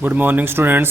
Good morning students.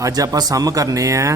अज आप सम करने हैं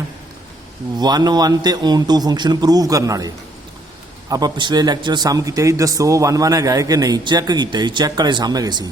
1-1 ते ऑन टू फंक्शन प्रूव करने वाले। आप पिछले लैक्चर सम किए दसो 1-1 है कि नहीं, चैक किया चैक वाले सम है सी।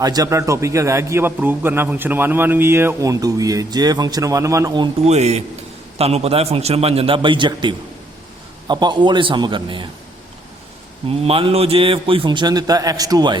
अज अपना टॉपिक है कि आप प्रूव करना फंक्शन 1-1 भी है ऑन टू भी है। जे फंक्शन 1-1 ऑन टू है तुहानू पता है फंक्शन बन जाता बाइजेक्टिव। आप वो वाले सम करने हैं। मान लो जे कोई फंक्शन दिता x2y,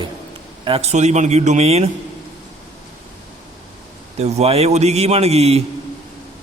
एक्स वो बन गई डोमेन तो वाई उहदी की बन गई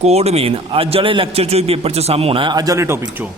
कोड मेन। अज वाले लैक्चर चो ही पेपर च सम होना है। अज वाले टॉपिक चो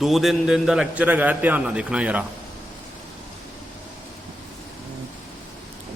2 दिन का लैक्चर है, ध्यान ना देखना यार।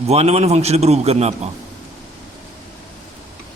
1-1 फंक्शन प्रूव करना। आप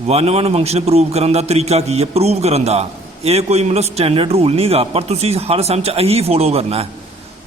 1-1 फंक्शन प्रूव करने का तरीका की है। प्रूव करने का ये कोई मतलब स्टैंडर्ड रूल नहीं गा, पर तुसी हर सम च यही फॉलो करना है।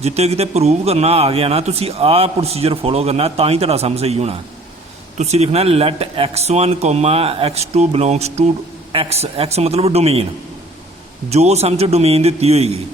जिते किते प्रूव करना आ गया ना, तुसी आ प्रोसीजर फॉलो करना, ता ही तुहाडा सम सही होना। तुसी लिखना let x1, x2 belongs to x। x मतलब डोमेन, जो सम च डोमेन दी होगी।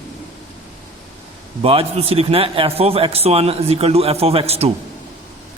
बाद तुसी लिखना है f of x1 is equal to f of x2।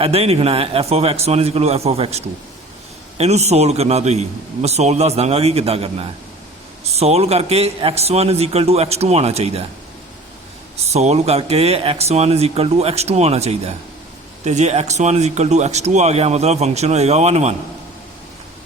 ऐदा ही लिखना है f of x1 is equal to f of x2। इनू सोल्व करना तो ही मैं सोल्व दस दाँगा कि किद्दां करना है। सोल्व करके x1 is equal to x2 आना चाहिए। सोल्व करके x1 is equal to x2 आना चाहिए। तो जे x1 is equal to x2 आ गया मतलब फंक्शन होएगा 1-1।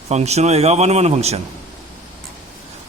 फंक्शन होएगा 1-1 फंक्शन।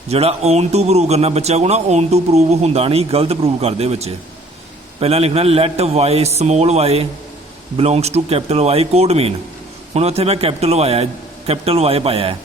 जोड़ा ऑन टू प्रूव करना बच्चा को ना, ऑन टू प्रूव होंदा नहीं, गलत प्रूव करते बच्चे। पहला लिखना let y small y belongs to capital Y codomain. हुण उत्थे मैं कैपिटल वाई पाया है।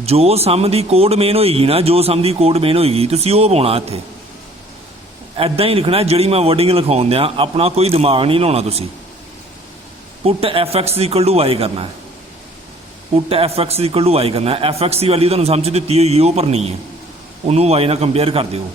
जो सम दी कोड मेन होएगी ना, जो सम दी कोड मेन होएगी तुसीं ओह पाउणा इत्थे। ऐदां ही लिखना जिहड़ी मैं वर्डिंग लिखाउण दियां, अपना कोई दिमाग नहीं लाउणा तुसीं। Put F x equal to y करना है। Put F x equal to y करना है। एफ एक्स की वैल्यू तुहानूं समझ दी हुई वो भरनी है, उन्होंने वाई ना कंपेयर कर दिओ।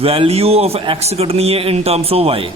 वैल्यू ऑफ एक्स कटनी है इन टर्म्स ऑफ वाई।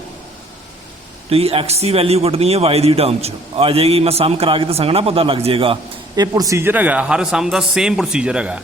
तो ये एक्स की वैल्यू कटनी है वाई की टर्म च आ जाएगी। मैं सम करा के तो संगना पता लग जाएगा। ये प्रोसीजर है, हर सम का सेम प्रोसीजर है।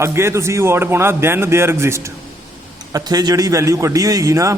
अगे तुसीं word Pawana then there exist. इत्थे जिहड़ी वैल्यू कड्ढी होएगी ना,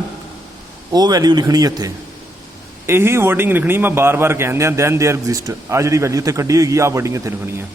वो वैल्यू लिखनी इत्थे। यही वर्डिंग लिखनी मैं बार बार कह दिया दैन देयर एग्जिस्ट। आ जी वैल्यू इतने कड्ढी होगी, आ वर्डिंग इतने लिखनी है।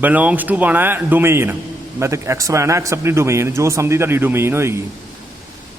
बिलोंग्स टू पाना है डोमेन। मैं तो एक्स पाना एक्स अपनी डोमेन, जो समझी तुहाडी डोमेन होएगी।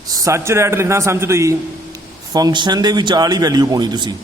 सच रैट लिखना समझ तो ही फंक्शन के विचाल ही वैल्यू पानी। तुसी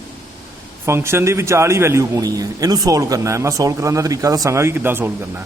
फंक्शन के विचाल ही वैल्यू पानी है। इनू सोल्व करना है। मैं सोल्व करने का तरीका दसांगा कि किद्दां सोल्व करना है।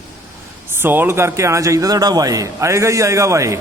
सोल्व करके आना चाहिए तुहाडा वाई आएगा ही आएगा। वाई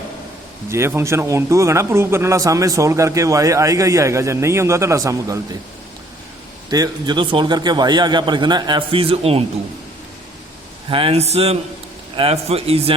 जे फंक्शन ऑन टू है ना प्रूव करने वाला सम सोल्व करके वाई आएगा ही आएगा। जो नहीं आता तो सम गलत है। तो जो सोल्व करके वाई आ गया पर लिखना f is onto. Hence f is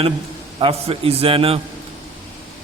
an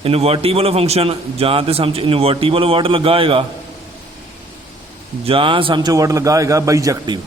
invertible function. जहाँ तो समझ इनवर्टिबल वर्ड लगा होगा, जहाँ समझ वर्ड लगा होगा बाइजेक्टिव।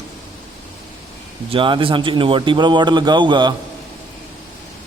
जहाँ तो समझ इनवर्टिबल वर्ड लगा होगा,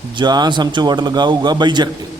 जहाँ समझ वर्ड लगा होगा बाइजेक्टिव।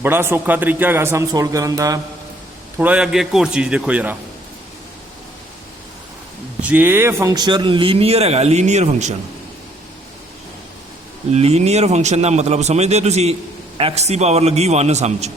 बड़ा सौखा तरीका है सम सोल्व करने का। थोड़ा जिहा अगे एक होर चीज़ देखो जरा। जे फंक्शन लीनियर है, लीनियर फंक्शन। लीनियर फंक्शन का मतलब समझते हो तुसी? एक्स की पावर लगी 1 सम च।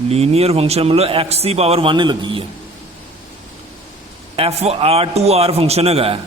लीनियर फंक्शन मतलब एक्स की पावर 1 लगी है। F R to R function है।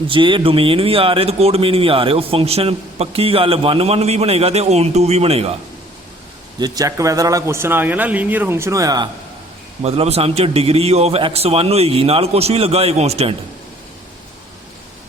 जे डोमेन भी आ रहे तो कोड मेन भी आ रहे, वो फंक्शन पक्की गल 1-1 भी बनेगा तो ऑन टू भी बनेगा। जे चैक वैदर वाला क्वेश्चन आ गया ना, लीनियर फंक्शन होया मतलब सम च डिग्री ऑफ x1 होएगी, नाल कुछ भी लगा है कॉन्स्टेंट,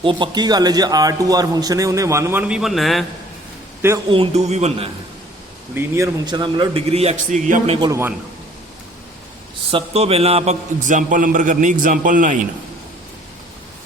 वो पक्की गल है। जो R2R फंक्शन है उन्हें 1-1 भी बनना है तो ऑन टू भी बनना है। लीनियर फंक्शन का मतलब डिग्री x की है अपने को 1। सब तो पहला आप एग्जाम्पल नंबर करनी, एग्जाम्पल 9।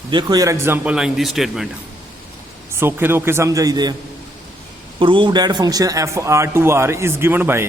देखो यार एग्जाम्पल 9 की स्टेटमेंट सौखे तो औखे समझ आईदे। Prove that function F R to R is given by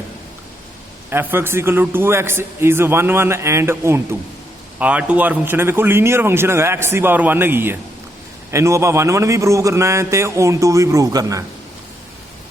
F x equal to 2x is 1-1 and onto. R2R function है, देखो लीनियर फंक्शन है, एक्स की पावर 1 हैगी है। इनू आप 1-1 भी प्रूव करना है तो ऑन टू भी प्रूव करना है।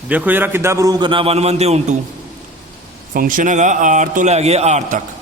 देखो जरा किद्दां प्रूव करना 1-1 तो ऑन टू। फंक्शन है आर तो लैके आर तक।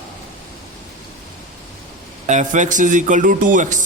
F x is equal to 2x।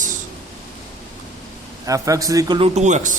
F x is equal to 2x।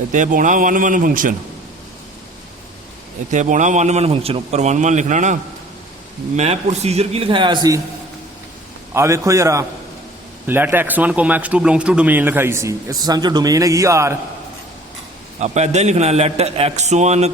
इतने पाना 1-1 फंक्शन। इतने पाना 1-1 फंक्शन। उपर 1-1 लिखना ना। मैं प्रोसीजर की लिखाया सी ਆ ਵੇਖੋ ਜਰਾ, light x1, x2 belongs to domain ਲਿਖਾਈ ਸੀ, ਇਸ ਸਮ 'ਚ ਡੋਮੇਨ ਹੈਗੀ R। ਆਪਾਂ ਇਦਾਂ ਹੀ ਲਿਖਣਾ, let x1,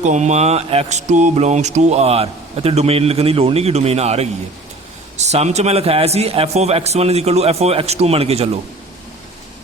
x2 belongs to R। ਇੱਥੇ ਡੋਮੇਨ ਲਿਖਣ ਦੀ ਲੋੜ ਨਹੀਂ ਕਿ ਡੋਮੇਨ R ਹੈਗੀ ਹੈ। ਸਮ 'ਚ ਮੈਂ ਲਿਖਾਇਆ ਸੀ f of x1 is equal to f of x2 ਮੰਨ ਕੇ ਚੱਲੋ,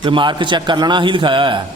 ਤੇ ਮਾਰਕ ਚੈੱਕ ਕਰ ਲੈਣਾ, ਹੀ ਲਿਖਾਇਆ ਹੋਇਆ।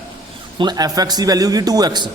ਹੁਣ fx the value Ki 2x,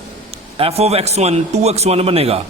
f of x1 2x1 ਬਣੇਗਾ।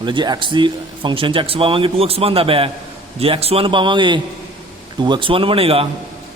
ਮਤਲਬ ਜੇ x ਦੀ ਫੰਕਸ਼ਨ 'ਚ x ਪਾਵਾਂਗੇ 2x ਬਣਦਾ ਪਿਆ, ਜੇ x1 ਪਾਵਾਂਗੇ 2x1 ਬਣੇਗਾ।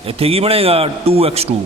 ਇੱਥੇ ਕੀ ਬਣੇਗਾ 2x2।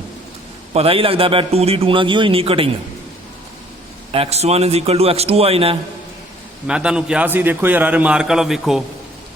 ਪਤਾ ਹੀ ਲੱਗਦਾ ਪਿਆ 2 ਦੀ 2 ਨਾਲ ਕੀ ਹੋਈ ਨਹੀਂ cutting, x1 is equal to x2 ਆਈ ਨਾ। ਮੈਂ ਤੁਹਾਨੂੰ ਕਿਹਾ ਸੀ, ਦੇਖੋ ਯਾਰ ਰਿਮਾਰਕ ਵਾਲਾ ਵੇਖੋ,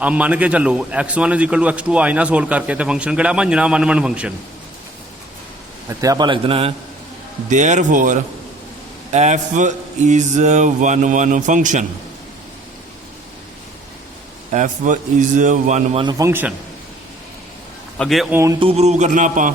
ਆ ਮੰਨ ਕੇ ਚੱਲੋ x1 is equal to x2 ਆਈ ਨਾ ਸੋਲਵ ਕਰਕੇ, ਤੇ ਫੰਕਸ਼ਨ ਕਿਹੜਾ ਬਣ ਜਾਣਾ 1 1 ਫੰਕਸ਼ਨ। ਇੱਥੇ ਆਪਾਂ ਲਿਖ ਦੇਣਾ therefore f is 1 1 function, f is 1 1 function। ਅੱਗੇ on to ਪ੍ਰੂਵ ਕਰਨਾ, ਆਪਾਂ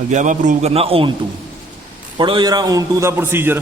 ਅੱਗੇ ਆਪਾਂ ਪ੍ਰੂਵ ਕਰਨਾ on to। ਪੜੋ ਜਰਾ on to ਦਾ ਪ੍ਰੋਸੀਜਰ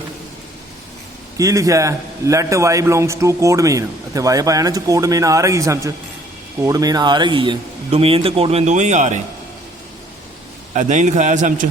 ਕੀ ਲਿਖਿਆ ਹੈ, let y belongs to codomain. ਇੱਥੇ y ਪਾਇਆ ਨਾ, ਚ ਕੋਡ ਮੇਨ ਆ ਰਹੀ ਸਮ 'ਚ, ਕੋਡ ਮੇਨ ਆ ਰਹੀ ਹੈ, ਡੋਮੇਨ ਤੇ ਕੋਡ ਮੇਨ ਦੋਵੇਂ ਹੀ ਆ ਰਹੇ। ਇੱਦਾਂ ਹੀ ਲਿਖਾਇਆ ਸਮ 'ਚ।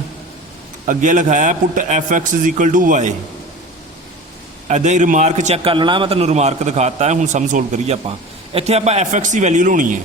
ਅੱਗੇ ਲਿਖਾਇਆ put fx is equal to y। ਇੱਦਾਂ ਹੀ ਰਿਮਾਰਕ ਚੈੱਕ ਕਰ ਲੈਣਾ, ਮੈਂ ਤੁਹਾਨੂੰ ਰਿਮਾਰਕ ਦਿਖਾਤਾ ਹੈ। ਹੁਣ ਸਮ ਸੋਲਵ ਕਰੀਏ ਆਪਾਂ। ਇੱਥੇ ਆਪਾਂ fx ਦੀ ਵੈਲਿਊ ਲਾਉਣੀ ਹੈ,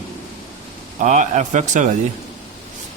ਆ fx ਹੈਗਾ ਜੀ।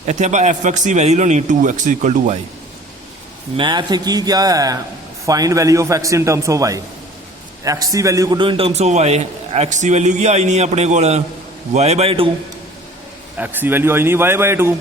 ਇੱਥੇ ਆਪਾਂ fx ਦੀ ਵੈਲਿਊ ਲਾਉਣੀ 2x ਇਕੁਅਲ ਟੂ y। ਮੈਂ ਇੱਥੇ ਕੀ ਕਿਹਾ ਹੈ, find value of x in terms of y। x the value ਕੱਢੋ ਇਨ terms of y। x the value ਕੀ ਆਈ ਨਹੀਂ ਆਪਣੇ ਕੋਲ y/2, x ਦੀ ਵੈਲਿਊ ਆਈ ਨਹੀਂ y/2।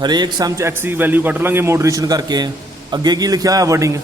ਹਰੇਕ ਸਮ 'ਚ x ਦੀ ਵੈਲਿਊ ਕੱਢ ਲਾਂਗੇ ਮੋਡਰੇਸ਼ਨ ਕਰਕੇ। ਅੱਗੇ ਕੀ ਲਿਖਿਆ ਹੋਇਆ wording,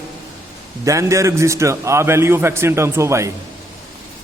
then there exist a value of x in terms of y।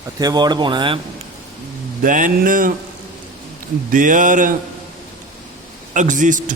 ਇੱਥੇ ਵਰਡ ਪਾਉਣਾ ਹੈ then there exist.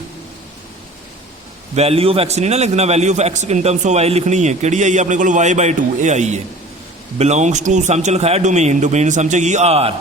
Value of x ਨਹੀਂ ਨਾ ਲਿਖਣਾ, value of x in terms of y ਲਿਖਣੀ ਹੈ। ਕਿਹੜੀ ਆਈ ਆਪਣੇ ਕੋਲ y/2, ਇਹ ਆਈ ਹੈ। ਬਿਲੋਂਗਸ ਟੂ ਸਮ 'ਚ ਲਿਖਾਇਆ ਡੋਮੇਨ, ਡੋਮੇਨ ਸਮ 'ਚ ਹੈਗੀ R।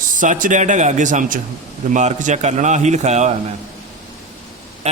ਸੱਚ ਡੈਟ ਹੈਗਾ ਅੱਗੇ ਸਮ 'ਚ, ਰਿਮਾਰਕ ਚੈੱਕ ਕਰ ਲੈਣਾ, ਆਹੀ ਲਿਖਾਇਆ ਹੋਇਆ ਮੈਂ।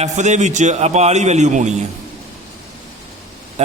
f ਦੇ ਵਿੱਚ ਆਪਾਂ ਆਲੀ ਵੈਲਿਊ ਪਾਉਣੀ ਹੈ,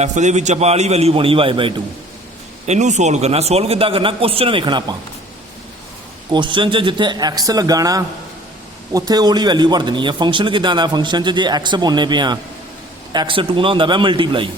f ਦੇ ਵਿੱਚ ਆਪਾਂ ਆਲੀ ਵੈਲਿਊ ਪਾਉਣੀ y/2। ਇਹਨੂੰ ਸੋਲਵ ਕਰਨਾ। ਸੋਲਵ ਕਿੱਦਾਂ ਕਰਨਾ, ਕੁਐਸਚਨ ਵੇਖਣਾ ਆਪਾਂ। ਕੁਐਸਚਨ 'ਚ ਜਿੱਥੇ x ਲਗਾਣਾ ਉੱਥੇ ਉਹਲੀ ਵੈਲਿਊ ਭਰ ਦੇਣੀ ਹੈ। ਫੰਕਸ਼ਨ ਕਿੱਦਾਂ ਦਾ, ਫੰਕਸ਼ਨ 'ਚ ਜੇ x ਪਾਉਂਦੇ ਪਏ ਆ, x 2 ਨਾਲ ਹੁੰਦਾ ਪਿਆ ਮਲਟੀਪਲਾਈ,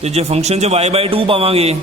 ਤੇ ਜੇ ਫੰਕਸ਼ਨ 'ਚ y/2 ਪਾਵਾਂਗੇ,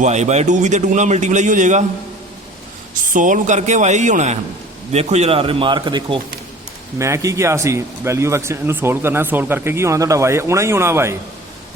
y/2 ਵੀ ਤੇ 2 ਨਾਲ ਮਲਟੀਪਲਾਈ ਹੋ ਜਾਏਗਾ। ਸੋਲਵ ਕਰਕੇ y ਹੀ ਹੋਣਾ ਹੈ। ਦੇਖੋ ਜਰਾ ਰਿਮਾਰਕ ਦੇਖੋ, ਮੈਂ ਕੀ ਕਿਹਾ ਸੀ, ਵੈਲਿਊ ਆਫ x ਇਹਨੂੰ ਸੋਲਵ ਕਰਨਾ। ਸੋਲਵ ਕਰਕੇ ਕੀ ਹੋਣਾ ਤੁਹਾਡਾ y ਹੋਣਾ ਹੀ ਹੋਣਾ y।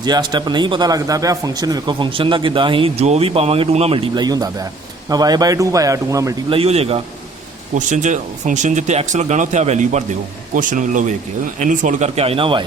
ਜੇ ਆ ਸਟੈਪ ਨਹੀਂ ਪਤਾ ਲੱਗਦਾ ਪਿਆ, ਫੰਕਸ਼ਨ ਵੇਖੋ, ਫੰਕਸ਼ਨ ਦਾ ਕਿੱਦਾਂ ਹੀ ਜੋ ਵੀ ਪਾਵਾਂਗੇ 2 ਨਾਲ ਮਲਟੀਪਲਾਈ ਹੁੰਦਾ ਪਿਆ। ਮੈਂ y/2 ਪਾਇਆ, 2 ਨਾਲ ਮਲਟੀਪਲਾਈ ਹੋ ਜਾਏਗਾ। ਕੁਐਸਚਨ 'ਚ ਫੰਕਸ਼ਨ ਜਿੱਥੇ x ਲੱਗਣਾ ਉੱਥੇ ਆ ਵੈਲਿਊ ਭਰ ਦਿਓ ਕੁਐਸਚਨ ਵੱਲੋਂ ਵੇਖ ਕੇ। ਇਹਨੂੰ ਸੋਲਵ ਕਰਕੇ ਆਏ ਨਾ y,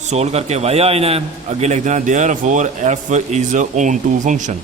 ਸੋਲਵ ਕਰਕੇ y ਆਏ ਨਾ। ਅੱਗੇ ਲਿਖ ਦੇਣਾ therefore f is on to function।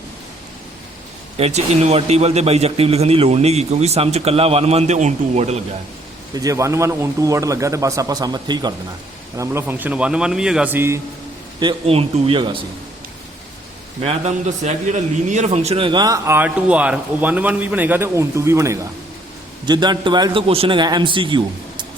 ਇਹ 'ਚ ਇਨਵਰਟੀਬਲ ਤੇ ਬਾਈਜੈਕਟਿਵ ਲਿਖਣ ਦੀ ਲੋੜ ਨਹੀਂ, ਕਿਉਂਕਿ ਸਮ 'ਚ ਇਕੱਲਾ 1 1 ਤੇ on to ਵਰਡ ਲੱਗਾ ਹੈ। ਤੇ ਜੇ 1 1 on to ਵਰਡ ਲੱਗਾ ਤੇ ਬਸ ਆਪਾਂ ਸਮ ਇੱਥੇ ਹੀ ਕਰ ਦੇਣਾ। ਇਹਦਾ ਮਤਲਬ ਫੰਕਸ਼ਨ 1 1 ਵੀ ਹੈਗਾ ਸੀ ਤੇ on to ਵੀ ਹੈਗਾ ਸੀ। ਮੈਂ ਤੁਹਾਨੂੰ ਦੱਸਿਆ ਕਿ ਜਿਹੜਾ ਲੀਨੀਅਰ ਫੰਕਸ਼ਨ ਹੋਏਗਾ R2R, ਉਹ 1 1 ਵੀ ਬਣੇਗਾ ਤੇ on to ਵੀ ਬਣੇਗਾ। ਜਿੱਦਾਂ 12th ਕੁਐਸਚਨ ਹੈਗਾ MCQ,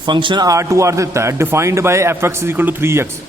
ਫੰਕਸ਼ਨ R2R ਦਿੱਤਾ ਹੈ, defined by fx equal to 3x,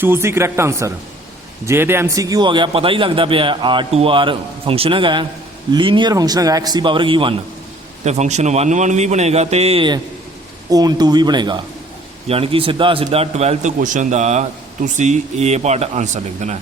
choose the correct answer. ਜੇ ਤੇ MCQ ਹੋ ਗਿਆ, ਪਤਾ ਹੀ ਲੱਗਦਾ ਪਿਆ R2R ਫੰਕਸ਼ਨ ਹੈਗਾ, ਲੀਨੀਅਰ ਫੰਕਸ਼ਨ ਹੈਗਾ, x ਦੀ ਪਾਵਰ ਕੀ 1, ਤੇ ਫੰਕਸ਼ਨ 1 1 ਵੀ ਬਣੇਗਾ ਤੇ on to ਵੀ ਬਣੇਗਾ। ਯਾਨੀ ਕਿ ਸਿੱਧਾ 12th ਕੁਐਸਚਨ ਦਾ ਤੁਸੀਂ A ਪਾਰਟ ਆਂਸਰ ਲਿਖ ਦੇਣਾ,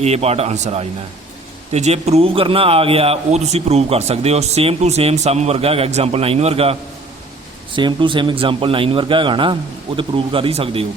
A ਪਾਰਟ ਆਂਸਰ ਆ ਜਾਣਾ। ਤੇ ਜੇ ਪ੍ਰੂਵ ਕਰਨਾ ਆ ਗਿਆ, ਉਹ ਤੁਸੀਂ ਪ੍ਰੂਵ ਕਰ ਸਕਦੇ ਹੋ। ਸੇਮ ਟੂ ਸੇਮ ਸਮ ਵਰਗਾ ਹੈਗਾ, ਐਗਜ਼ਾਮਪਲ 9 ਵਰਗਾ, ਸੇਮ ਟੂ ਸੇਮ ਐਗਜ਼ਾਮਪਲ 9 ਵਰਗਾ ਹੈਗਾ ਨਾ, ਉਹ ਤੇ ਪ੍ਰੂਵ ਕਰ ਹੀ ਸਕਦੇ ਹੋ।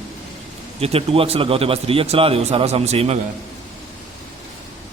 ਜਿੱਥੇ 2x ਲੱਗਾ ਉੱਥੇ ਬਸ 3x ਲਾ ਦਿਓ, ਸਾਰਾ ਸਮ ਸੇਮ ਹੈਗਾ।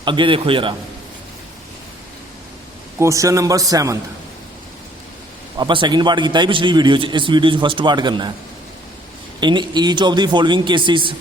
ਅੱਗੇ ਦੇਖੋ ਜਰਾ, ਕੁਐਸਚਨ ਨੰਬਰ 7। ਆਪਾਂ ਸੈਕਿੰਡ ਪਾਰਟ ਕੀਤਾ ਸੀ ਪਿਛਲੀ ਵੀਡੀਓ 'ਚ, ਇਸ ਵੀਡੀਓ 'ਚ ਫਸਟ ਪਾਰਟ ਕਰਨਾ ਹੈ। In each of the following cases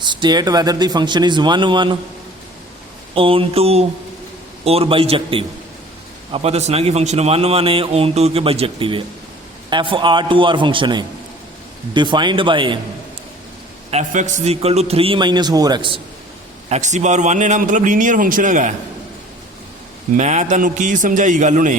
state whether the function is 1 1 on to और बाइजेक्टिव। आप दसना कि फंक्शन 1 1 है, on to के बाइजेक्टिव है। एफ R2R फंक्शन है, defined by fx is equal to 3 - 4x। x की पावर 1 है ना, मतलब लीनियर फंक्शन है। मैं तुहानू की समझाई गल हुणे,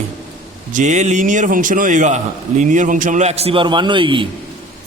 जे लीनियर फंक्शन होएगा, लीनियर फंक्शन मतलब x की पावर 1 होएगी,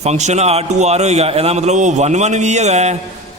फंक्शन R2R होएगा, ਇਹਦਾ मतलब वो 1 1 भी है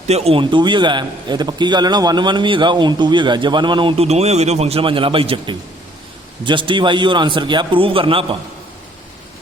ਤੇ on to ਵੀ ਹੈਗਾ। ਇਹ ਤਾਂ ਪੱਕੀ ਗੱਲ ਹੈ ਨਾ, 1 1 ਵੀ ਹੈਗਾ, on to ਵੀ ਹੈਗਾ। ਜੇ 1 1 on to ਦੋਵੇਂ ਹੋ ਗਏ ਤਾਂ ਫੰਕਸ਼ਨ ਬਣ ਜਾਣਾ ਬਾਈਜੈਕਟਿਵ। जस्टिफाई योर आंसर क्या प्रूव करना आप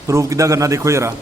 प्रूव किदा करना देखो जरा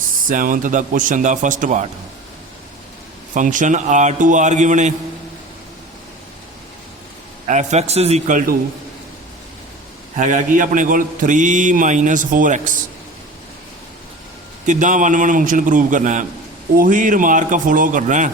7th का क्वेश्चन का first part function R2R given है F x is equal to हैगा कि अपने को 3 - 4x किदा 1 फंक्शन प्रूव करना है उही रिमार्क फॉलो करना है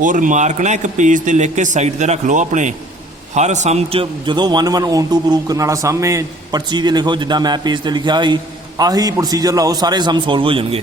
और रिमार्क ना एक पेज पर लिख के साइड पर रख लो अपने हर सम च जो 1 1 ऑन टू प्रूव करने वाला सम है पर्ची ते लिखो जिदा मैं पेज पर लिखा ही आही प्रोसीजर लाओ सारे सम सोल्व हो जाएंगे।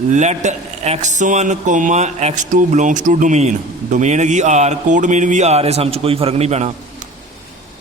Let x1, x2 belongs to domain domain हैगी आर कोडोमेन भी आर है सम च कोई फर्क नहीं पैना।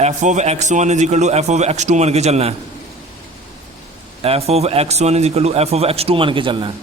F of x1 is equal to f of x2 मन के चलना है f of x1 is equal to f of x2 मन के चलना है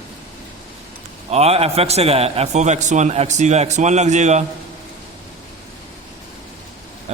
आ एफ एक्स है एफ ऑफ x1 x का x1 लग जाएगा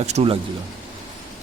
x2 लग जाएगा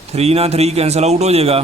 3 ना 3 कैंसल आउट हो जाएगा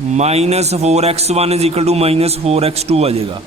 -4x1 is equal to -4x2 आ जाएगा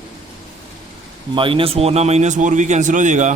-4 ना -4 भी कैंसिल हो जाएगा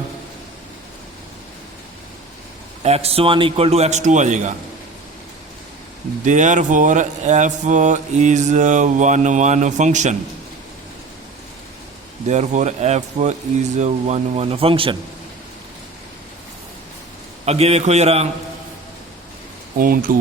x1 इक्वल टू x2 आ जाएगा। Therefore f is 1 1 function therefore f is 1 1 function. अगे देखो जरा ऑन टू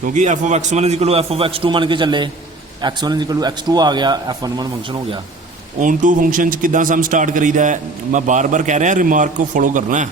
क्योंकि f of x1 is equal to f of x2 मान के चले x1 is equal to x2 आ गया f1 फंक्शन हो गया। ऑन टू फंक्शन किदा सम स्टार्ट करीदा है मैं बार बार कह रहा रिमार्क को फॉलो करना है।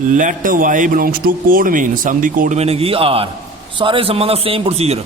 Let y belongs to codomain sum the codomain हैगी आर सारे समान का सेम प्रोसीजर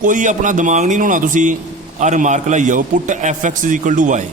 कोई अपना दिमाग नहीं लाना तुसी आ रिमार्क लाई जाओ put F x is equal to Y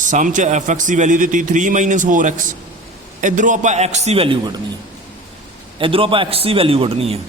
सम च एफ एक्स की वैल्यू दी 3 - 4x इधरों आप एक्स की वैल्यू कटनी है इधरों आप एक्स की वैल्यू कटनी है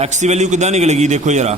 एक्स की वैल्यू किदा निकलेगी देखो जरा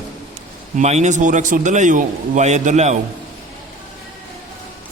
-4x उधर ले जाओ वाई इधर ले आओ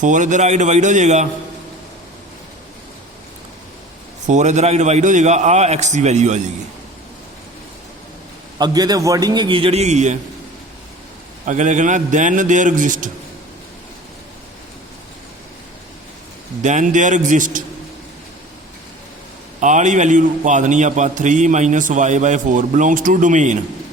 4 इधर आगे डिवाइड हो जाएगा 4 इधर आगे डिवाइड हो जाएगा आ एक्स की वैल्यू आ जाएगी। अगे तो वर्डिंग हैगी जी है अगे लिखना दैन देयर एग्जिस्ट आली वैल्यू पा देनी आप 3 - y/4 belongs to domain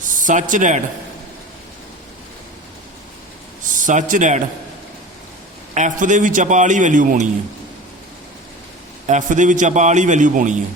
such that F दे विच आप आली वैल्यू पानी है एफ दे विच आप आली वैल्यू पानी है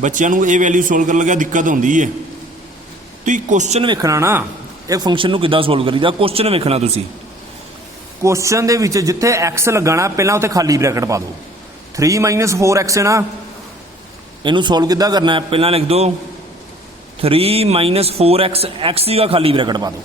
बच्चों को ये वैल्यू सोल्व कर लगे दिक्कत होंदी है तुसीं क्वेश्चन वेखना ना ये फंक्शन को किद्दां सोल्व करीदा क्वेश्चन वेखना तुसीं क्वेश्चन दे विच जिथे एक्स लगाना पहला उत्थे खाली ब्रैकेट पा दो 3 - 4x है ना इनू सोल्व किद्दां करना है पहला लिख दो 3 - 4x एक्स का खाली ब्रैकेट पा दो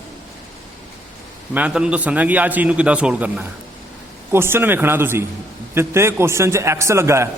मैं तुहानूं दस्सना कि आ चीज़ नूं किद्दां सोल्व करना है। क्वेश्चन वेखना तुसीं जिथे क्वेश्चन च एक्स लगा है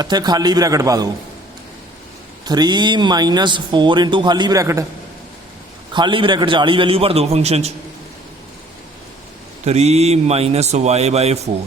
इत्थे खाली ब्रैकेट पा दो 3 - 4 इंटू खाली ब्रैकेट च आली वैल्यू भर दो फंक्शन च 3 - y/4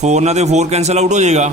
4 ना तो 4 कैंसल आउट हो जाएगा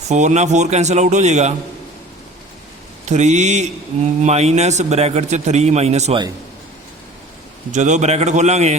4 ना 4 कैंसल आउट हो जाएगा 3 माइनस ब्रैकेट च 3 - y जो ब्रैकेट खोलेंगे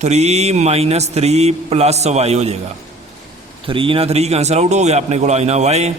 3 - 3 + y हो जाएगा 3 ना 3 कैंसल आउट हो गया अपने को आई ना y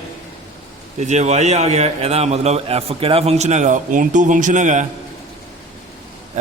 तो जे y आ गया यदा मतलब f केड़ा फंक्शन है ऑन टू फंक्शन है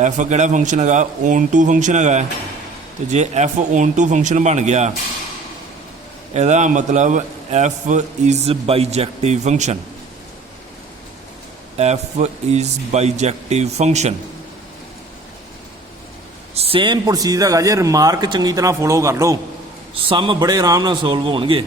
f केड़ा फंक्शन है ऑन टू फंक्शन है तो जे f ऑन टू फंक्शन बन गया यदा मतलब f is bijective function f is bijective function. Same procedure है जे रिमार्क चंगी तरह फॉलो कर लो सम बड़े आराम नाल सोल्व होणगे।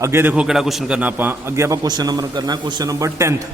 अगे देखो किहड़ा क्वेश्चन करना आप अगे आप क्वेश्चन नंबर करना क्वेश्चन नंबर 10th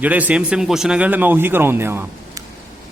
जिहड़े सेम क्वेश्चन है मैं उही कराउण दिया वां।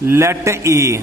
लैट ए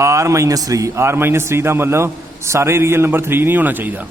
r-3 का मतलब सारे रियल नंबर 3 नहीं होना चाहिए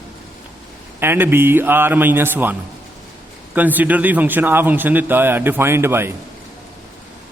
and B r-1 consider the function a function दिता है defined by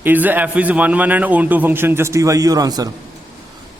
is f is 1 1 and onto function justify your answer.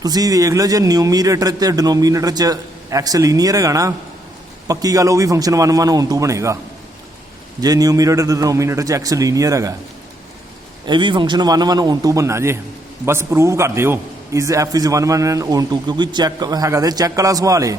तुसीं वेख लो जो न्यूमीरेटर ते डिनोमीनेटर च एक्स लीनियर है ना पक्की गल वो भी फंक्शन 1 1 ऑन टू बनेगा जे न्यूमीरेटर ते डिनोमीनेटर च एक्स लीनियर है ये भी फंक्शन 1 1 ऑन टू बनना जे बस प्रूव कर दो is f is 1 1 and onto क्योंकि चैक है चैक वाला सवाल है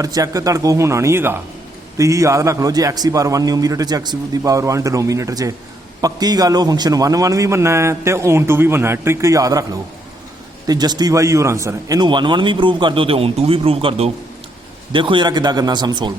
पर चैक तुहाडे कोल होना नहीं हैगा। तुसीं याद रख लो, जे एक्स दी पावर 1 न्यूमीरेटर च एक्स दी पावर 1 डिनोमीनेटर च, पक्की गल वो फंक्शन 1 भी बनना है तो ऑन टू भी बनना है। ट्रिक याद रख लो तो जस्टिफाई योर आंसर। इनू 1 भी प्रूव कर दो तो ऑन टू भी प्रूव कर दो। देखो जरा किद्दां करना sum solve.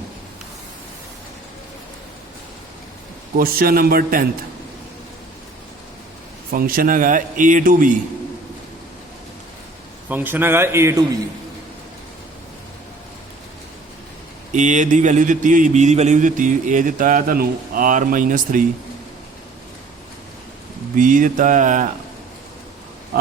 Question number 10th, function है ए टू बी, फंक्शन है ए टू बी। ए की वैल्यू दी हुई, बी की वैल्यू दी हुई। ए दिता है तुहानू R-3, बी दिता है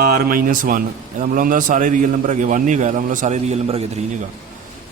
R-1। इसका मतलब होंगे सारे रियल नंबर है 1 नहीं है, मतलब सारे रियल नंबर है 3 नहीं है।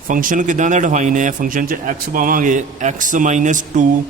फंक्शन किदां दा डिफाइन है, फंक्शन च x पावांगे x-2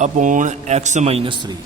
upon x-3।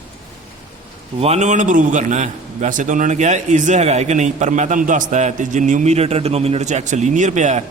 1 prove करना है। वैसे तो उन्होंने कहा इज है कि नहीं, पर मैं तुहानू दसदा है तो जे न्यूमीरेटर डिनोमीनेटर च एक्स लीनियर पिया है,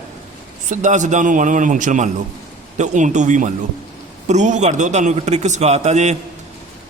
सीधा सीधा उन्होंने 1 फंक्शन मान लो तो ऑन टू भी मान लो। प्रूव कर दो। तुहानू एक ट्रिक सिखाता, जे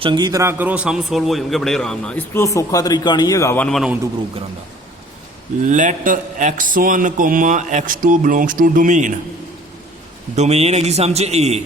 चंगी तरह करो सम सोल्व हो जाएंगे बड़े आराम नाल। इस तो सौखा तरीका नहीं है 1 ऑन टू प्रूव करने का। Let x1, x2 belongs to domain. Domain हैगी सम च ए,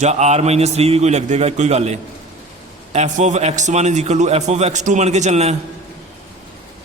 ਜਾਂ R-3 भी कोई लिख देगा, कोई गल है। F of x1 is equal to f of x2 बन के चलना है।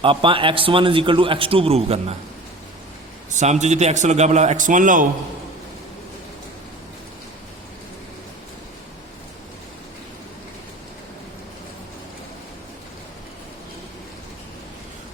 आप x1 is equal to x2 prove करना। सम च जिते x लगा भला x1 लाओ।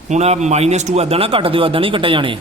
हुण आप -2 इदा ना कट दो, इदा नहीं कटे जाने।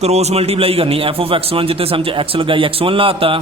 क्रॉस मल्टीप्लाई करनी। एफ ऑफ x1 जिते सम च x लगाई x1 लाता,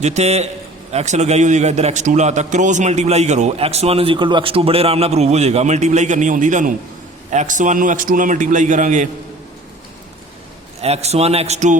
जिथे एक्स लगाई हो जाएगा इधर x2 लाता। क्रॉस मल्टीप्लाई करो। x1 is equal to x2 बड़े आराम नाल प्रूव हो जाएगा। मल्टीप्लाई करनी होंगी तुहानू, x1 नू x2 नाल मल्टीप्लाई करांगे। x1 x2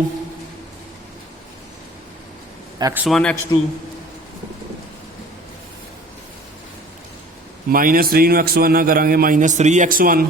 -3 नू x1 ना करांगे, -3x1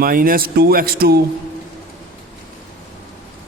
-2x2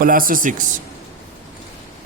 +6।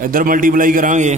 इधर मल्टीप्लाई करांगे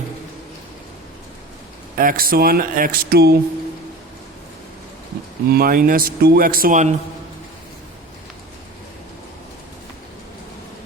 x1 x2 -2x1,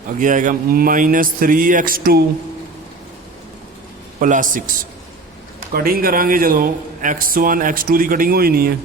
आगे आएगा -3x2 +6। कटिंग करांगे जो x1 x2 की कटिंग होई नहीं है,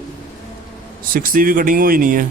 6 की भी कटिंग होई नहीं है।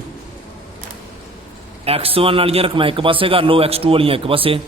x1 वाली रकम एक पासे कर लो, x2 वाली एक पासे।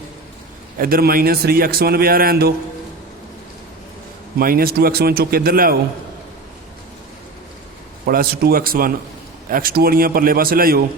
इधर -3x1 पिया रहन दो, -2x1 चुक इधर ले आओ, +2x1 x2 वाली परले पासे ले जाओ।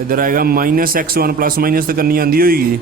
इधर आएगा -x1 प्लस माइनस तो करनी आती होगी,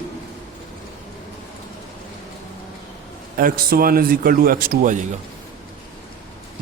x1 is equal to x2 आ जाएगा।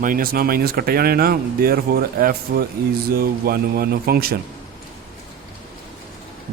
माइनस ना माइनस कटे जाने ना। Therefore f is 1 function.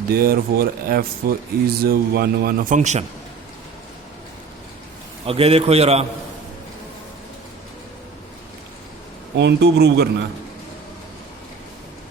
Therefore f is 1 function. अगे देखो जरा, ऑन टू प्रूव करना।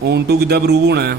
ऑन टू किदा प्रूव होना है,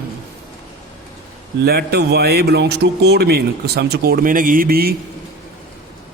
let y belongs to codomain. सम च कोड मेन हैगी बी,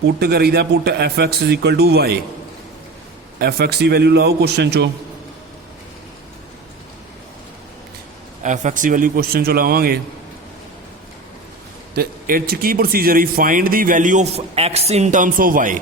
पुट करीदा put f(x) is equal to y। f(x) की वैल्यू लाओ क्वेश्चन चो, f(x) की वैल्यू क्वेश्चन चो लावांगे तो इस की procedure he find the value of x in terms of y।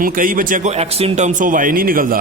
हूँ कई बच्चों को x in terms of y नहीं निकलता।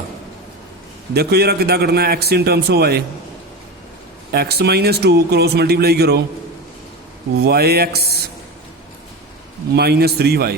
देखो जरा किदा करना है x in terms of y। x -2 cross multiply करो, yx -3y।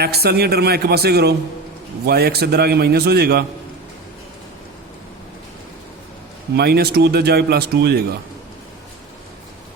x वाली टर्म एक पासे करो, yx इधर आके माइनस हो जाएगा, -2 उधर जाके +2 हो जाएगा।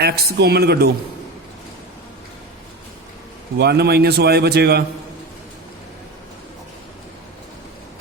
x कॉमन कटो, 1 -y बचेगा।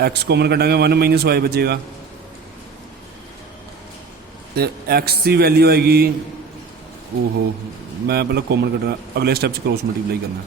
x कॉमन कटांगे 1 -y बचेगा। तो x की वैल्यू आएगी, ओहो मैं पहले कॉमन कटना, अगले स्टेप क्रॉस मल्टीप्लाई करना।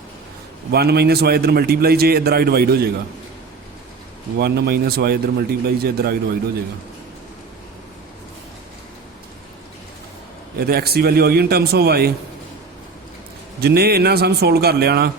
1 -y इधर मल्टीप्लाई चे, इधर आके डिवाइड हो जाएगा। 1 -y इधर मल्टीप्लाई चे, इधर आके डिवाइड हो जाएगा। ये एक्स की वैल्यू आ गई इन टर्म्स ऑफ वाई। जिन्हें इन्ना सम सोल्व कर लिया ना,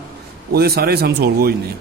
वो सारे सम सोल्व हो जाने।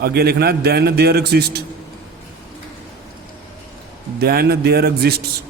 अगे लिखना then there then there exists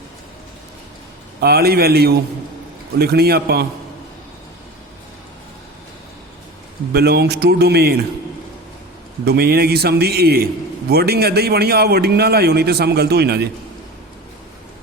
ਆਹ ਵਾਲੀ ਵੈਲਿਊ ਲਿਖਣੀ ਆਪਾਂ ਬਿਲੋਂਗਸ ਟੂ ਡੋਮੇਨ ਡੋਮੇਨ ਹੈਗੀ ਸਮ ਦੀ ਏ ਵਰਡਿੰਗ ਇੱਦਾਂ ਹੀ ਬਣੀ ਆ ਵਰਡਿੰਗ ਨਾਲ ਲਾਇਓ ਨਹੀਂ ਤੇ ਸਮ ਗਲਤ ਹੋ ਜਾਣਾ ਜੇ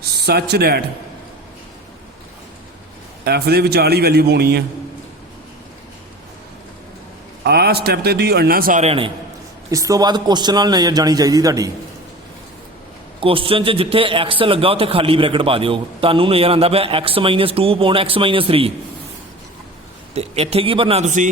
ਸੱਚ ਦੈਟ ਐਫ ਦੇ ਵਿੱਚ ਵਾਲੀ ਵੈਲਿਊ ਪਾਉਣੀ ਹੈ ਆਹ ਸਟੈਪ ਤੇ ਤੁਸੀਂ ਅੜਨਾ ਸਾਰਿਆਂ ਨੇ ਇਸ ਤੋਂ ਬਾਅਦ ਕੁਐਸਚਨ ਨਾਲ ਨਜ਼ਰ ਜਾਣੀ ਚਾਹੀਦੀ ਤੁਹਾਡੀ क्वेश्चन च जिथे एक्स लगा उत्थे खाली ब्रैकेट पा दिओ तुहानूं नज़र आंदा पिया x minus 2 upon x minus 3 ते इत्थे की भरना तुसी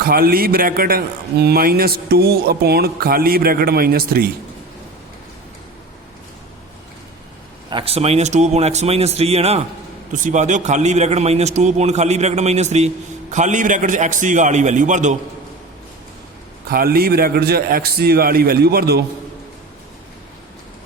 खाली ब्रैकेट माइनस 2 अपॉन खाली bracket minus 3 x minus 2 upon x minus 3 है ना तुसी पा दिओ खाली ब्रैकेट माइनस 2 अपॉन खाली ब्रैकेट माइनस 3 खाली ब्रैकेट च एक्स की वाली वैल्यू भर दो खाली ब्रैकेट च एक्स की वाली वैल्यू भर दो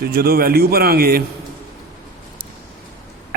तो जो वैल्यू भरांगे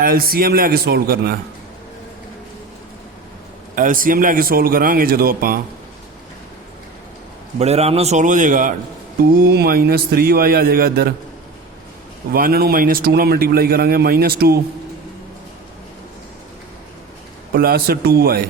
LCM लैके सॉल्व करना LCM लैके सॉल्व करांगे जो आप बड़े आराम नाल सॉल्व हो जाएगा 2 माइनस 3y आ जाएगा इधर 1 नूं माइनस 2 नाल मल्टीप्लाई करांगे minus 2 plus 2y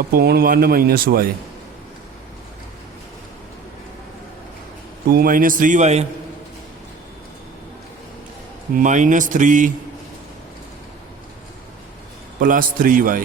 upon 1 minus y 2 minus 3y minus 3 plus 3y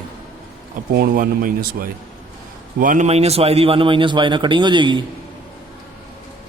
upon 1 minus y 1 minus y की 1 माइनस y ना कटिंग हो जाएगी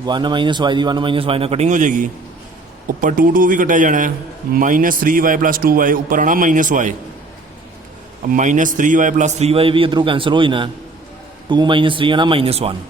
1 माइनस y की 1 माइनस y ना कटिंग हो जाएगी ऊपर 2 भी कटा जाना है माइनस 3y प्लस 2y ऊपर आना माइनस y अब माइनस 3y प्लस 3y भी इधरों कैंसल हो जाना 2 माइनस 3 आना माइनस 1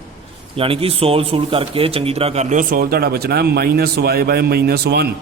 यानी कि सोल्व सूल करके चंगी तरह कर लियो सोल्व तुहाडा बचना है माइनस वाई बाय माइनस 1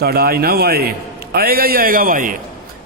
तुहाडा आई ना वाई आएगा ही आएगा वाई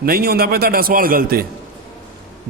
नहीं होंदा पे तुहाडा सवाल गलत है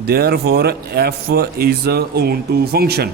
therefore f is onto function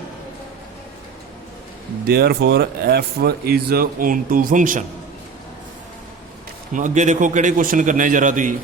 therefore f is onto function हुण अगे देखो किहड़े क्वेश्चन करने जरा तुसीं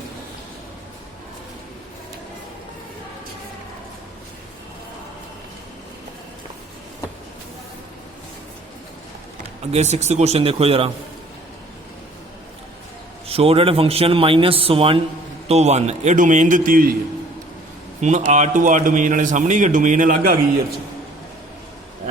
अगे 6th क्वेश्चन देखो जरा शो डेट फंक्शन -1 तो 1 ये डोमेन दी हुई है हूँ आर टू आर डोमेन वाले सामने ही डोमेन अलग आ गई यार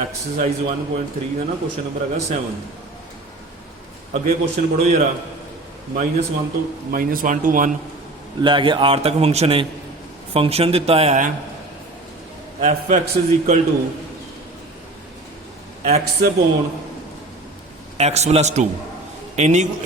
एक्सरसाइज 1.3 का ना क्वेश्चन नंबर है 7 अगे क्वेश्चन पढ़ो जरा -1 to 1 लैके आर तक फंक्शन है फंक्शन दिता है F x is equal to x upon x plus 2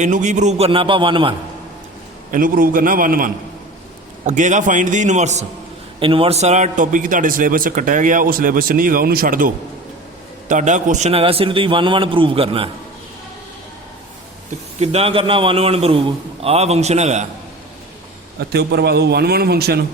इनू की प्रूव करना आप 1 1 इनू प्रूव करना 1 1 अगे का फाइंड दी इनवर्स इनवर्स वाला टॉपिक तुहाडे सिलेबस कटिया गया वो सिलेबस नहीं है उन्होंने छड्ड दो तुहाडा क्वेश्चन है सिर्फ तुसीं 1 1 प्रूव करना तो किद्दां करना 1 1 प्रूव आ फंक्शन है इत्थे उपर पा दो 1 1 फंक्शन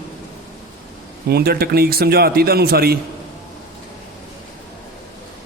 हुण तो टैक्नीक समझाती तुहानूं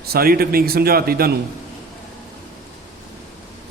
सारी टैक्नीक समझाती तुहानूं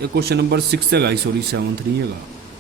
ये क्वेश्चन नंबर 6 है सॉरी 7th नहीं है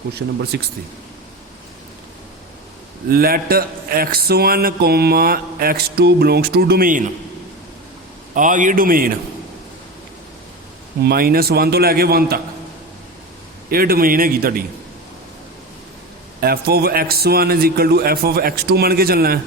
क्वेश्चन नंबर 6 थी let x1 x2 belongs to domain आ गई डोमेन -1 तो लैके 1 तक ये डोमेन हैगी तुहाडी f of x1 is equal to f of x2 मन के चलना है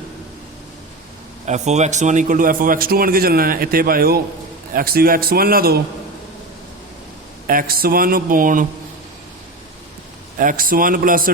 f of x1 equal to f of x2 मन के चलना है इत्थे पाओ x1 ला दो x1 अपॉन x1 प्लस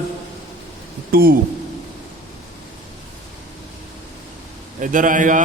2 इधर आएगा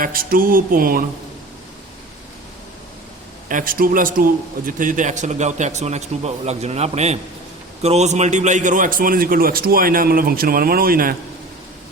x2 अपॉन x2 प्लस 2 जिथे जिथे x लगा उत्थे x1 x2 लग जाना अपने क्रॉस मल्टीप्लाई करो x1 is equal to x2 आ जाना मतलब फंक्शन 1 1 हो जाना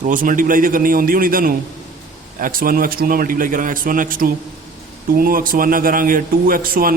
क्रॉस मल्टीप्लाई तो करनी आती होनी तुहानूं x1 x2 ना मल्टीप्लाई करा x1 x2 2 ਨੂੰ x1 ना करांगे 2x1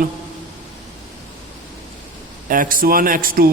x1 x2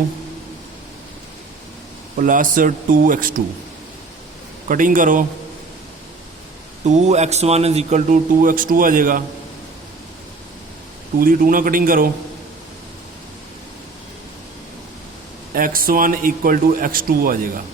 plus 2x2 cutting करो 2x1 is equal to 2x2 आ जाएगा 2 की 2 ना कटिंग करो x1 इक्वल टू x2 आ जाएगा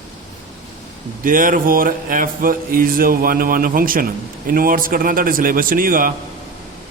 therefore f is 1 1 function inverse कटना तुहाडे सिलेबस नहीं है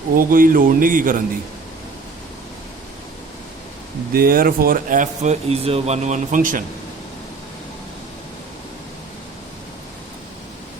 ਉਹ ਕੋਈ ਲੋੜ ਨਹੀਂ ਕੀ ਕਰਨ ਦੀ। therefore f is a one function।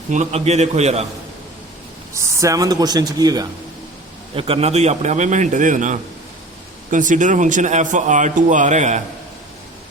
ਹੁਣ ਅੱਗੇ ਦੇਖੋ ਜਰਾ 7th ਕੁਐਸਚਨ ਚ ਕੀ ਹੈਗਾ, ਇਹ ਕਰਨਾ ਤੁਸੀਂ ਆਪਣੇ ਆਪੇ, ਮੈਂ ਹਿੰਟ ਦੇ ਦੇਣਾ। Consider function F R to R ਹੈਗਾ,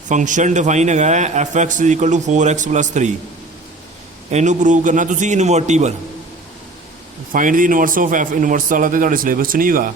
ਫੰਕਸ਼ਨ ਡਿਫਾਈਨ ਹੈਗਾ F X is equal to 4x + 3। ਇਹਨੂੰ ਪ੍ਰੂਵ ਕਰਨਾ ਤੁਸੀਂ invertible. Find the inverse of F, inverse ਵਾਲਾ ਤੇ ਤੁਹਾਡੇ ਸਿਲੇਬਸ 'ਚ ਨਹੀਂ ਹੈਗਾ।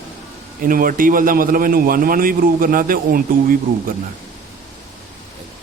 ਇਨਵਰਟੀਬਲ ਦਾ ਮਤਲਬ ਇਹਨੂੰ 1 ਵੀ ਪ੍ਰੂਵ ਕਰਨਾ ਤੇ ਔਨ ਟੂ ਵੀ ਪ੍ਰੂਵ ਕਰਨਾ।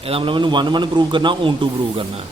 ਇਹਦਾ ਮਤਲਬ ਇਹਨੂੰ 1 ਪ੍ਰੂਵ ਕਰਨਾ, ਔਨ ਟੂ ਪ੍ਰੂਵ ਕਰਨਾ।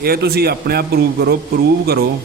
ਇਹ ਤੁਸੀਂ ਆਪਣੇ ਆਪ ਪ੍ਰੂਵ ਕਰੋ।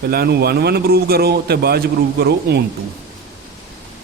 ਪਹਿਲਾਂ ਇਹਨੂੰ 1 ਪ੍ਰੂਵ ਕਰੋ ਤੇ ਬਾਅਦ 'ਚ ਪ੍ਰੂਵ ਕਰੋ ਔਨ ਟੂ।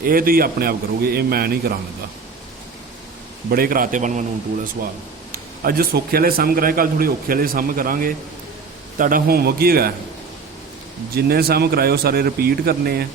ਇਹ ਤੁਸੀਂ ਆਪਣੇ ਆਪ ਕਰੋਗੇ, ਇਹ ਮੈਂ ਨਹੀਂ ਕਰਾਂਗਾ। ਬੜੇ ਕਰਾਤੇ 1 ਔਨ ਟੂ ਵਾਲੇ ਸਵਾਲ। ਅੱਜ ਸੌਖੇ ਵਾਲੇ ਸਮ ਕਰਾਏ, ਕੱਲ੍ਹ ਥੋੜ੍ਹੇ ਔਖੇ ਵਾਲੇ ਸਮ ਕਰਾਂਗੇ। ਤੁਹਾਡਾ ਹੋਮਵਰਕ ਕੀ ਹੈਗਾ, ਜਿੰਨੇ ਸਮ ਕਰਾਏ ਉਹ ਸਾਰੇ ਰਿਪੀਟ ਕਰਨੇ ਆ,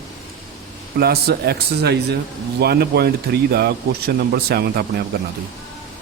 ਪਲੱਸ ਐਕਸਰਸਾਈਜ਼ 1.3 ਦਾ ਕੁਐਸਚਨ ਨੰਬਰ 7 ਆਪਣੇ ਆਪ ਕਰਨਾ। ਤੁਸੀਂ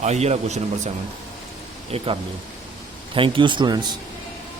ਆਹੀ ਵਾਲਾ ਕੁਐਸਚਨ ਨੰਬਰ 7 ਇਹ ਕਰ ਲਿਓ। Thank you students.